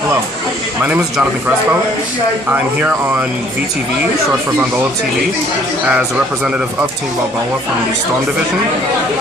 Hello, my name is Jonathan Crespo. I'm here on VTV, short for Vongolatv, as a representative of Team Vongolatv from the Storm Division.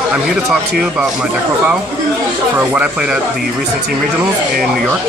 I'm here to talk to you about my deck profile for what I played at the recent Team Regionals in New York,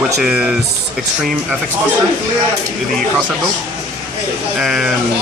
which is Extreme FX Buster, the Cardfight build. And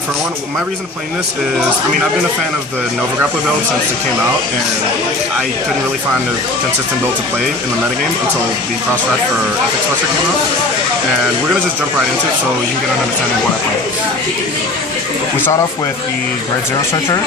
for one, my reason for playing this is, I've been a fan of the Nova Grappler build since it came out, and I couldn't really find a consistent build to play in the metagame until the Cardfight for FX Buster came out. And we're going to just jump right into it so you can get an understanding of what I play. We start off with the Grade 0 Searcher,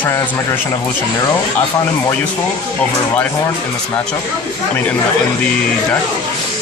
Transmigration Evolution Nero. I find him more useful over Rhyhorn in this matchup, in the deck.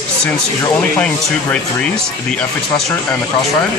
Since you're only playing two Grade 3s, the FX Buster and the Cardfight,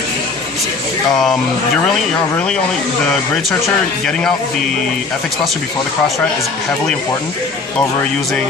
you're really only the Grade Searcher. Getting out the FX Buster before the Cardfight is heavily important over say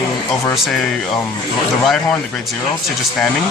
the Rhyhorn, the Grade 0, to just standing,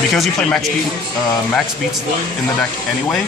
because you play max beats in the deck anyway.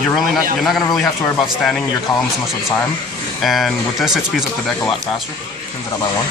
You're not gonna really have to worry about standing your columns most of the time, and with this it speeds up the deck a lot faster. Turns it out by one,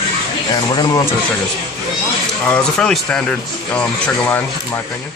and we're gonna move on to the triggers. It's a fairly standard trigger line in my opinion.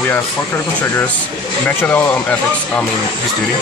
We have 4 critical triggers. Make sure they're all Beast Duty.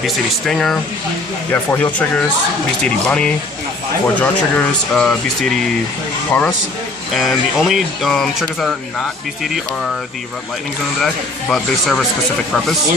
Beast Duty Stinger. You have 4 heal triggers. Beast Duty Bunny. 4 draw triggers. Beast Duty Horus. And the only triggers that are not Beast Duty are the Red Lightnings in the deck, but they serve a specific purpose.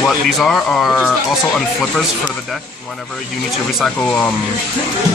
What these are also unflippers for the deck whenever you need to recycle,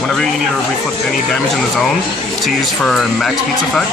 whenever you need to reflip any damage in the zone to use for max beats effect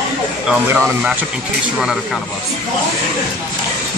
later on in the matchup in case you run out of counterblast.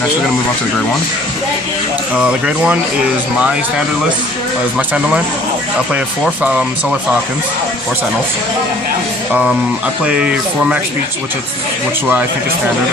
Next, we're going to move on to the Grade 1. The Grade 1 is my standard list, my standard line. I play 4 Solar Falcons, 4 Sentinels. I play 4 max beats, which I think is standard.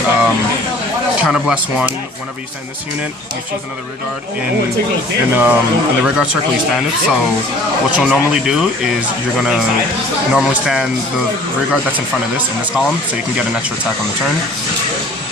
Counterblast 1. Whenever you stand this unit, you choose another rear guard. In the rear guard circle, you stand it. So what you'll normally do is you're gonna normally stand the rear guard that's in front of this in this column, so you can get an extra attack on the turn.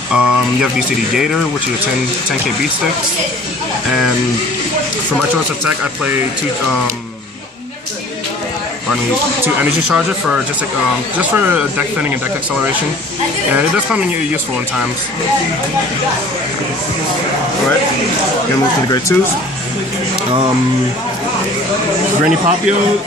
You have BCD Gator, which is 10k beat sticks, and for my choice of tech, I play 2 energy charger for just for deck thinning and deck acceleration, and it does come in useful in times. Alright, gonna move to the Grade 2s. Granny Papio,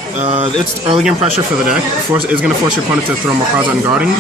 it's early game pressure for the deck. It's going to force your opponent to throw more cards on guarding,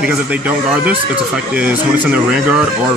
because if they don't guard this, its effect is when it's in their Vanguard or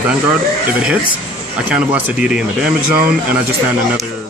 Vanguard, if it hits, I counterblast a deity in the damage zone, and I just stand another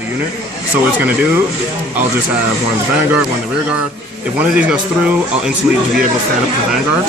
unit. So what it's going to do, I'll just have one in the Vanguard, one in the rear guard. If one of these goes through, I'll instantly be able to stand up the Vanguard.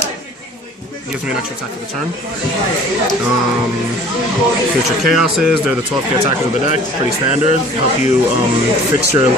It gives me an extra attack for the turn. Future Chaoses, they're the 12k attackers of the deck, pretty standard. Help you fix your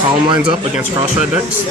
column lines up against Cardfight decks.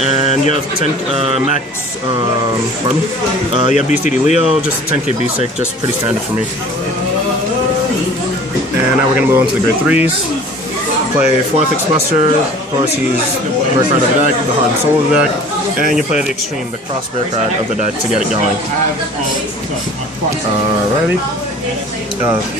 And you have 10 you have Beast Duty Leo, just 10k beast stick, just pretty standard for me. And now we're gonna move on to the Grade 3s. Play 4 FX Buster, of course he's rare card of the deck, the Heart and Soul of the deck, and you play the Extreme, the cross rare card of the deck to get it going. Alrighty.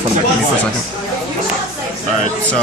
Put it back to me for a second. Alright, so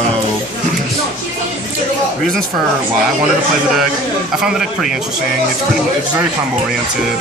reasons for why I wanted to play the deck. I found the deck pretty interesting. It's very combo oriented.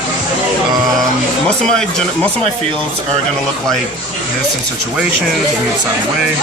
Most of my fields are gonna look like this in situations. You move this out of the way.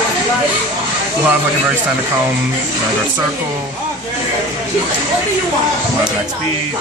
We'll have like a very standard column, Vanguard circle. We'll have max speed.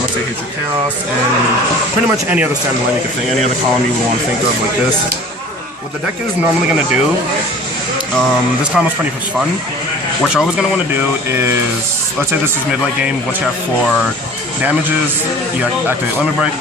Let's say Future Chaos, and pretty much any other standard line you could think, any other column you would want to think of like this. What the deck is normally going to do, this column is pretty much fun. What you're always going to want to do is, let's say this is mid-late game, once you have 4 damages, you activate Limit Break.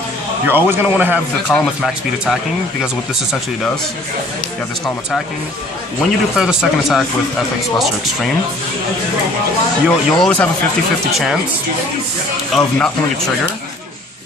You're always going to want to have the column with max speed attacking, because what this essentially does, you have this column attacking. When you declare the second attack with FX Buster Extreme, you'll always have a 50-50 chance of not throwing a trigger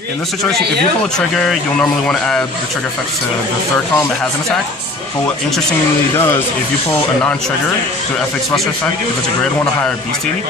In this situation, if you pull a trigger, you'll normally want to add the trigger effect to the third column that has an attack. But what interestingly does, if you pull a non-trigger through FX Buster effect, if it's a grade 1 or higher beastie,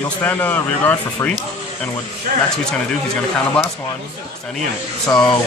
you'll stand a rear guard for free. And what Max Beat's going to do, he's going to counterblast one, stand a unit. So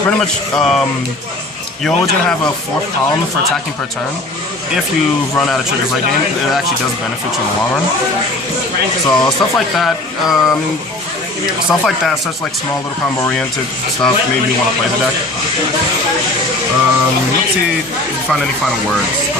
pretty much, you're always going to have a fourth column for attacking per turn. If you run out of triggers late game, it actually does benefit you in the long run. So stuff like that, such like small little combo-oriented stuff, maybe you want to play the deck. Let's see if you find any final words.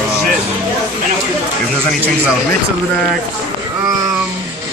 If there's any changes I would make to the deck,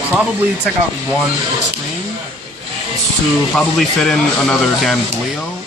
probably take out one extreme to probably fit in another Leo.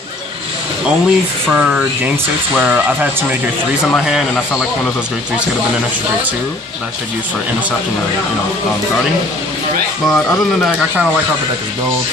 Only for game states where I've had to make grade 3s in my hand, and I felt like one of those grade 3s could have been an extra grade 2 that I should use for intercepting or guarding. But other than that, I kind of like how the deck is built.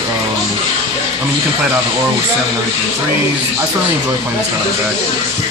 I mean, you can play it out of the aura with 7 or 8 grade 3s. I thoroughly enjoy playing this kind of deck.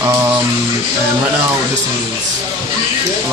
And right now, this is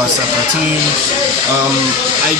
set 13. I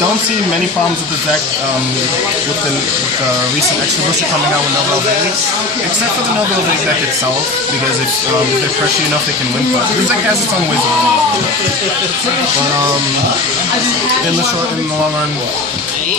don't see many problems with the deck with the recent extra booster coming out with Novel Vegas, except for the Novel Vegas deck itself, because if they pressure you enough, they can win. But this deck has its own ways of winning. But in the long run,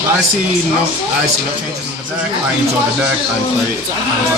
I see no changes in the deck. I enjoy the deck. I enjoy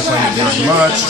playing it very much,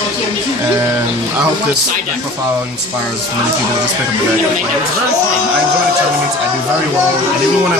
and I hope this deck profile inspires many people to just pick up the deck and play it. It's very fun. I enjoy the tournaments. I do very well, and even when I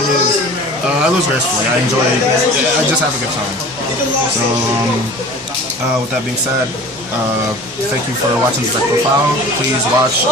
lose gracefully. I just have a good time. So, with that being said, thank you for watching the deck profile. Please watch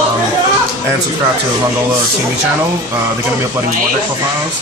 and subscribe to the Vongolatv TV channel. They're going to be uploading more deck profiles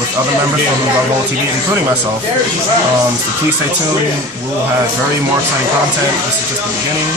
with other members from Vongolatv TV, including myself. So please stay tuned. We'll have very more exciting content. This is just the beginning,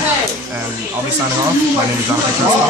and I'll be signing off. My name is Crespo.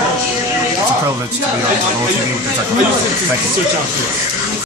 It's a privilege to be on Vongolatv TV with the deck profile. Thank you.